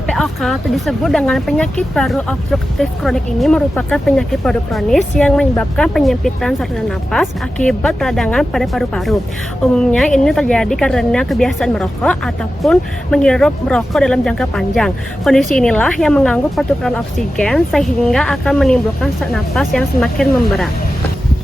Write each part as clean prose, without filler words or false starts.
PPOK atau disebut dengan penyakit paru obstruktif kronik ini merupakan penyakit paru kronis yang menyebabkan penyempitan saluran napas akibat peradangan pada paru-paru. Umumnya ini terjadi karena kebiasaan merokok ataupun menghirup merokok dalam jangka panjang. Kondisi inilah yang mengganggu pertukaran oksigen sehingga akan menimbulkan sesak napas yang semakin memberat.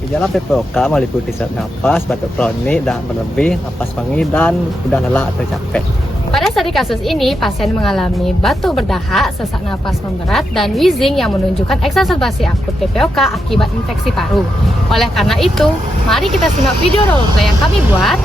Gejala PPOK meliputi sesak napas, batuk kronik dan berlebih, napas wangi, dan mudah lelah atau capek. Pada studi kasus ini, pasien mengalami batuk berdahak, sesak napas memberat, dan wheezing yang menunjukkan eksaserbasi akut PPOK akibat infeksi paru. Oleh karena itu, mari kita simak video roleplay yang kami buat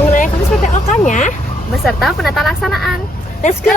Mengenai kasus PPOK-nya, beserta penata laksanaan. let's go!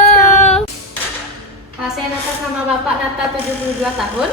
Pasien atas nama Bapak Nata 72 tahun.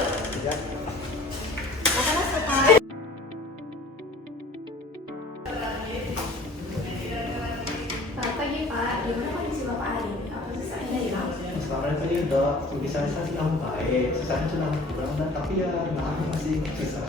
Selamat pagi Pak, gimana kondisi Bapak hari ini? Apa sesaknya hilang? Sekarang tadi udah bisa sudah baik, sesaknya sudah berkurang, tapi ya nahan masih susah.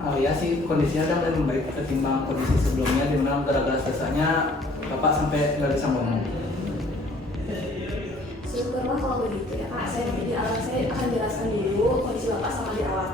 Oh ya sih, kondisinya kan lebih baik ketimbang kondisi sebelumnya, di mana gara-gara sesaknya Bapak sampai nggak bisa ngomong. Syukurlah kalau begitu ya Pak. Saya akan jelaskan dulu kondisi Bapak sama dirawat.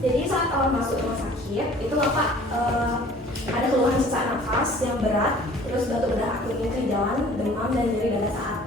Jadi saat awal masuk rumah sakit itu Bapak ada keluhan sesak nafas yang berat, terus batuk berdahak akut kehijauan, demam dan nyeri dada saat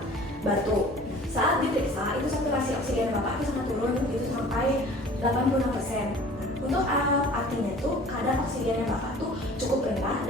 batuk. Saat diperiksa itu saturasi oksigen Bapak itu sangat turun, itu sampai 86%. Untuk artinya itu kadar oksigennya Bapak tuh cukup rendah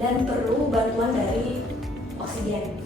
dan perlu bantuan dari oksigen.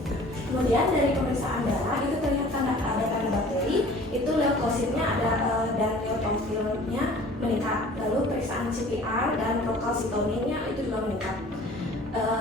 Kemudian dari pemeriksaan darah itu terlihat ada tanda bakteri, itu leukositnya ada dan eosinofilnya meningkat. Lalu pemeriksaan CPR dan procalcitoninnya itu juga meningkat,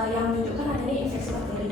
yang menunjukkan adanya infeksi bakteri.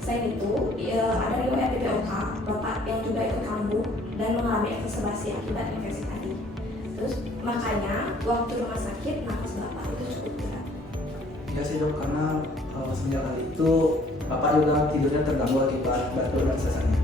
Selain itu ada riwayat PPOK Bapak yang juga ikut kambuh dan mengalami eksaserbasi akibat infeksi tadi. Terus makanya waktu rumah sakit nafas Bapak itu cukup berat. Ya sih dok, karena semenjak hari itu Bapak juga tidurnya terganggu akibat batuk dan sesaknya.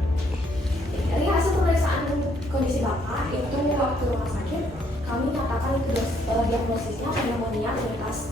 Dari hasil pemeriksaan kondisi Bapak itu waktu rumah sakit kami nyatakan itu diagnosisnya pneumonia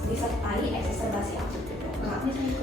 disertai eksaserbasi akut PPOK.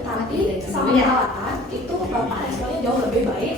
Tapi sama perawatan itu Bapak responnya jauh lebih baik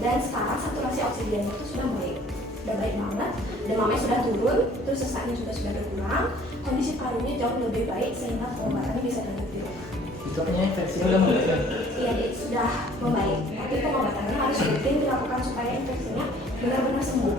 dan sekarang saturasi oksigennya itu sudah baik banget, demamnya sudah turun, terus sesaknya juga sudah berkurang, kondisi parunya jauh lebih baik sehingga pengobatannya bisa lanjut di rumah. Itu artinya infeksinya udah membaik. Iya, sudah membaik, tapi pengobatannya harus rutin dilakukan supaya infeksinya benar-benar sembuh.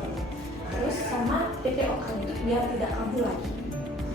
Terus sama PPOK itu biar tidak kambuh lagi.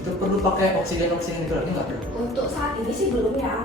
Itu perlu pakai oksigen itu lagi nggak dok? Untuk saat ini sih belum ya,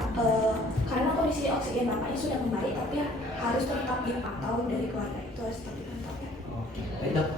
karena kondisi oksigen bapaknya sudah membaik, tapi harus tetap dipantau dari keluarga, itu harus tetap dipantau ya. Oke, baik dok.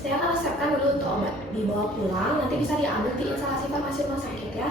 Saya akan resepkan dulu untuk obat, dibawa pulang, nanti bisa diambil di instalasi farmasi rumah sakit ya.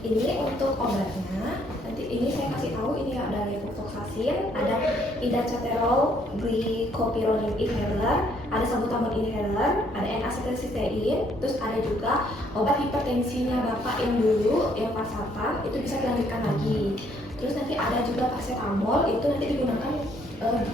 Ini untuk obatnya, nanti ini saya kasih tahu, ini ada levofloxacin, ada idacaterol, glycopyrrolin inhaler, ada salbutamol inhaler, ada N-acetylcysteine, terus ada juga obat hipertensinya Bapak yang dulu, yang Varsatan, itu bisa dilanjutkan lagi. Terus nanti ada juga paracetamol, itu nanti digunakan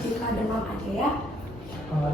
jika demam aja ya.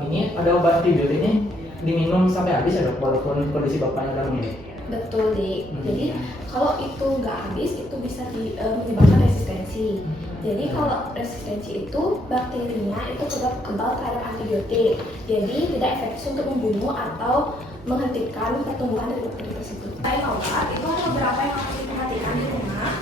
Ini ada obat tidur ini diminum sampai habis ya dok, walaupun kondisi Bapaknya udah membaik. Betul dik. Jadi kalau itu nggak habis itu bisa menyebabkan resistensi. Jadi kalau resistensi itu bakterinya itu kebal terhadap antibiotik. Jadi tidak efektif untuk membunuh atau menghentikan pertumbuhan dari bakteri tersebut. Selain obat itu ada beberapa yang harus diperhatikan di rumah.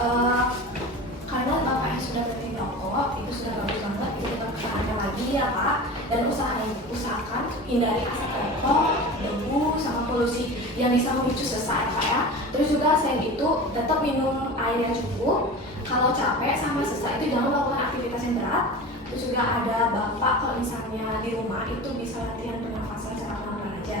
Karena Bapak yang sudah berhenti merokok itu sudah bagus banget, itu kita pertahankan lagi ya Pak. Dan usahakan hindari asap rokok, debu, sama polusi yang bisa memicu sesak ya Pak ya. Terus juga selain itu tetap minum air yang cukup. Kalau capek sama sesak itu jangan melakukan aktivitas yang berat. Terus juga ada Bapak kalau misalnya di rumah itu bisa latihan pernafasan secara pelan-pelan aja.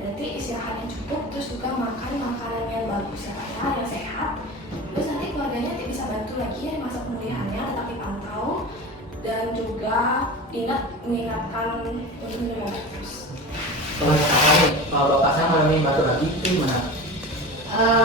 Nanti istirahat yang cukup, terus juga makan makanan yang bagus ya Pak ya, yang sehat. Terus nanti keluarganya bisa bantu lagi ya masa pemulihannya, tetap dipantau dan juga mengingatkan untuk minum obat terus. Kalau Bapak saya mengalami batuk lagi itu gimana?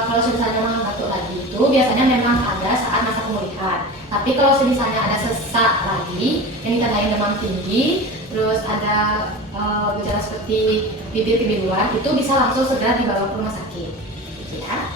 Kalau misalnya batuk lagi itu biasanya memang ada saat masa pemulihan. Tapi kalau misalnya ada sesak lagi, yang ditandai demam tinggi, terus ada gejala seperti bibir kebiruan, itu bisa langsung segera dibawa ke rumah sakit, gitu ya.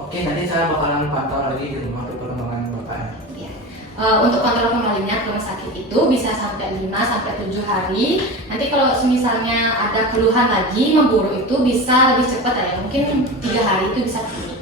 Oke, nanti saya bakalan pantau lagi di rumah untuk perkembangan bapaknya. Ya. Untuk kontrol kembalinya ke rumah sakit itu bisa sampai 5 sampai 7 hari. Nanti kalau misalnya ada keluhan lagi memburuk itu bisa lebih cepat ya, mungkin 3 hari itu bisa pulih.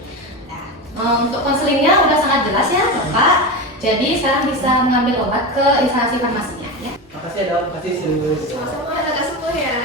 Nah, untuk konselingnya udah sangat jelas ya Bapak. Jadi sekarang bisa mengambil obat ke instansi farmasinya ya. Makasih ya dok, makasih serius. Sama-sama, agak sembuh ya.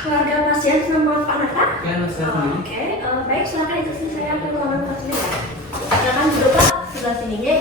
Keluarga pasien sama Pak Nata. Ya, saya sendiri. Oke, baik, silakan itu saya ke ruangan konseling ya. Silakan duduk Pak, sebelah sini ya.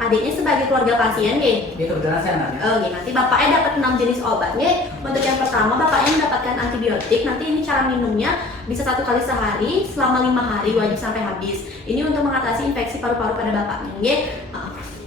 Adiknya sebagai keluarga pasien nih. Ini kebetulan saya anaknya. Oke, nanti bapaknya dapat 6 jenis obatnya. Untuk yang pertama, bapaknya mendapatkan antibiotik. Nanti ini cara minumnya bisa 1 kali sehari selama 5 hari, wajib sampai habis. Ini untuk mengatasi infeksi paru-paru pada bapaknya. Ya.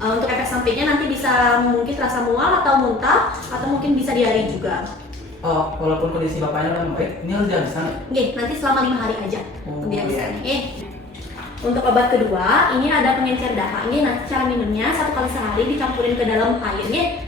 Untuk efek sampingnya nanti bisa mungkin terasa mual atau muntah atau mungkin bisa diare juga. Oh, walaupun kondisi bapaknya udah membaik, ini harus dihabiskan. Oke, nanti selama 5 hari aja Oh, dihabiskan. Untuk obat kedua, ini ada pengencer dahak. Ini nanti cara minumnya 1 kali sehari dicampurin ke dalam air.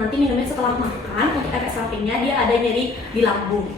Nanti minumnya setelah makan. Untuk efek sampingnya dia ada nyeri di lambung.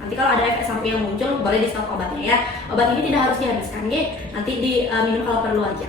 Nanti kalau ada efek samping yang muncul boleh di stop obatnya ya. Obat ini tidak harus dihabiskan nanti diminum kalau perlu aja.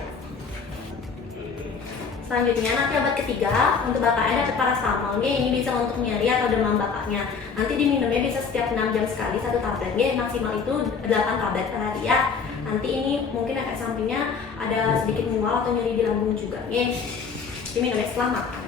Selanjutnya nanti obat ketiga untuk bapaknya dapat paracetamol. Ini bisa untuk nyeri atau demam bapaknya. Nanti diminumnya bisa setiap 6 jam sekali 1 tablet. Maksimal itu 8 tablet per hari ya. Nanti ini mungkin efek sampingnya ada sedikit mual atau nyeri di lambung juga. Diminumnya setelah makan.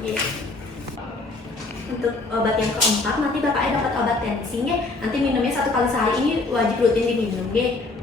Untuk obat yang keempat nanti bapaknya dapat obat tensi. Nanti minumnya 1 kali sehari, ini wajib rutin diminum.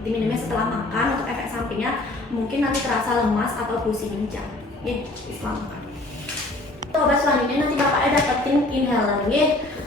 Diminumnya setelah makan. Untuk efek sampingnya mungkin nanti terasa lemas atau pusing bincang. Setelah makan. Untuk obat selanjutnya nanti bapaknya dapetin inhaler.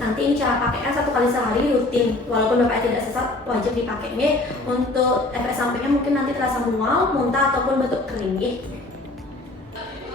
Nanti ini cara pakainya 1 kali sehari rutin. Walaupun bapaknya tidak sesak, wajib dipakai. Untuk efek sampingnya mungkin nanti terasa mual, muntah ataupun batuk kering.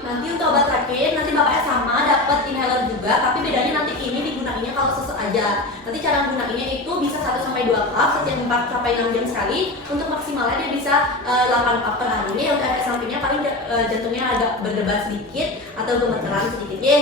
Nanti untuk obat terakhir nanti bapaknya sama dapat inhaler juga, tapi bedanya nanti ini digunainnya kalau sesek aja. Nanti cara gunainnya itu bisa 1 sampai 2 cup setiap 4 sampai 6 jam sekali. Untuk maksimalnya dia bisa 8 cup per hari. Untuk efek sampingnya paling jantungnya agak berdebar sedikit atau gemeteran sedikit.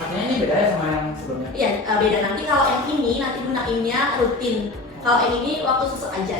Makanya ini beda ya sama yang sebelumnya? Iya, beda. Nanti kalau yang ini nanti gunainnya rutin. Kalau yang ini waktu sesek aja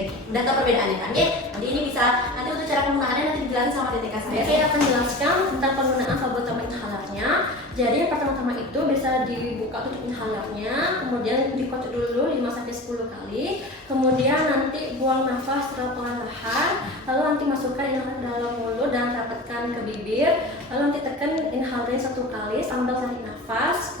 udah tahu perbedaannya kan Nanti ini bisa, nanti untuk cara penggunaannya nanti dijelasin sama TTK saya. Saya akan jelaskan tentang penggunaan salbutamol inhalernya. Jadi yang pertama-tama itu bisa dibuka tutup inhalernya, kemudian dikocok dulu 5-10 kali, kemudian nanti buang nafas secara perlahan, lalu nanti masukkan inhaler dalam mulut dan rapatkan ke bibir, lalu nanti tekan inhalernya 1 kali sambil tarik nafas,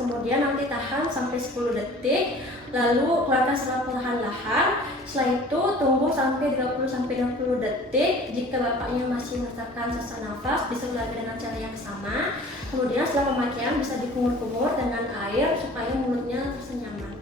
kemudian nanti tahan sampai 10 detik, lalu keluarkan secara perlahan-lahan. Setelah itu tunggu sampai 30-60 detik. Jika bapaknya masih merasakan sesak nafas, bisa ulangi dengan cara yang sama. Kemudian setelah pemakaian bisa dikumur-kumur dengan air supaya mulutnya terasa nyaman.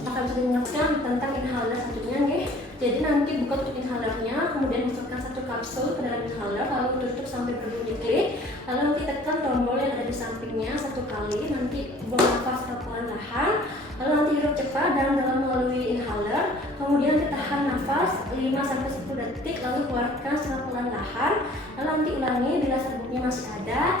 Apakah bisa diingatkan tentang inhaler selanjutnya? Jadi nanti buka tutup inhalernya, kemudian masukkan 1 kapsul ke dalam inhaler, lalu tutup sampai berbunyi klik. Lalu nanti tekan tombol yang ada di sampingnya 1 kali, nanti buang nafas perlahan-lahan. Lalu nanti hirup cepat dan dalam melalui inhaler, kemudian ditahan nafas 5-10 detik, lalu keluarkan secara perlahan-lahan. Lalu nanti ulangi bila serbuknya masih ada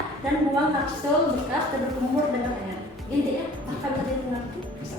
dan buang kapsul bekas dan berkumur dengan air. Jadi akan bisa dimengerti? Bisa.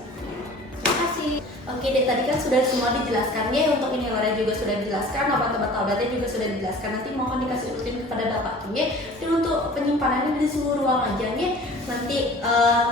Terima kasih. Oke dek, tadi kan sudah semua dijelaskan untuk inhalernya juga sudah dijelaskan, obat-obatnya juga sudah dijelaskan. Nanti mohon dikasih rutin kepada bapak dan untuk penyimpanannya di seluruh ruang aja Nanti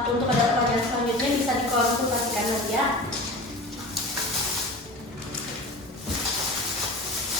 untuk ada pertanyaan selanjutnya bisa dikonsultasikan lagi ya.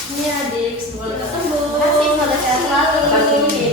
Ini adik, semoga sembuh. Terima kasih, semoga sehat selalu.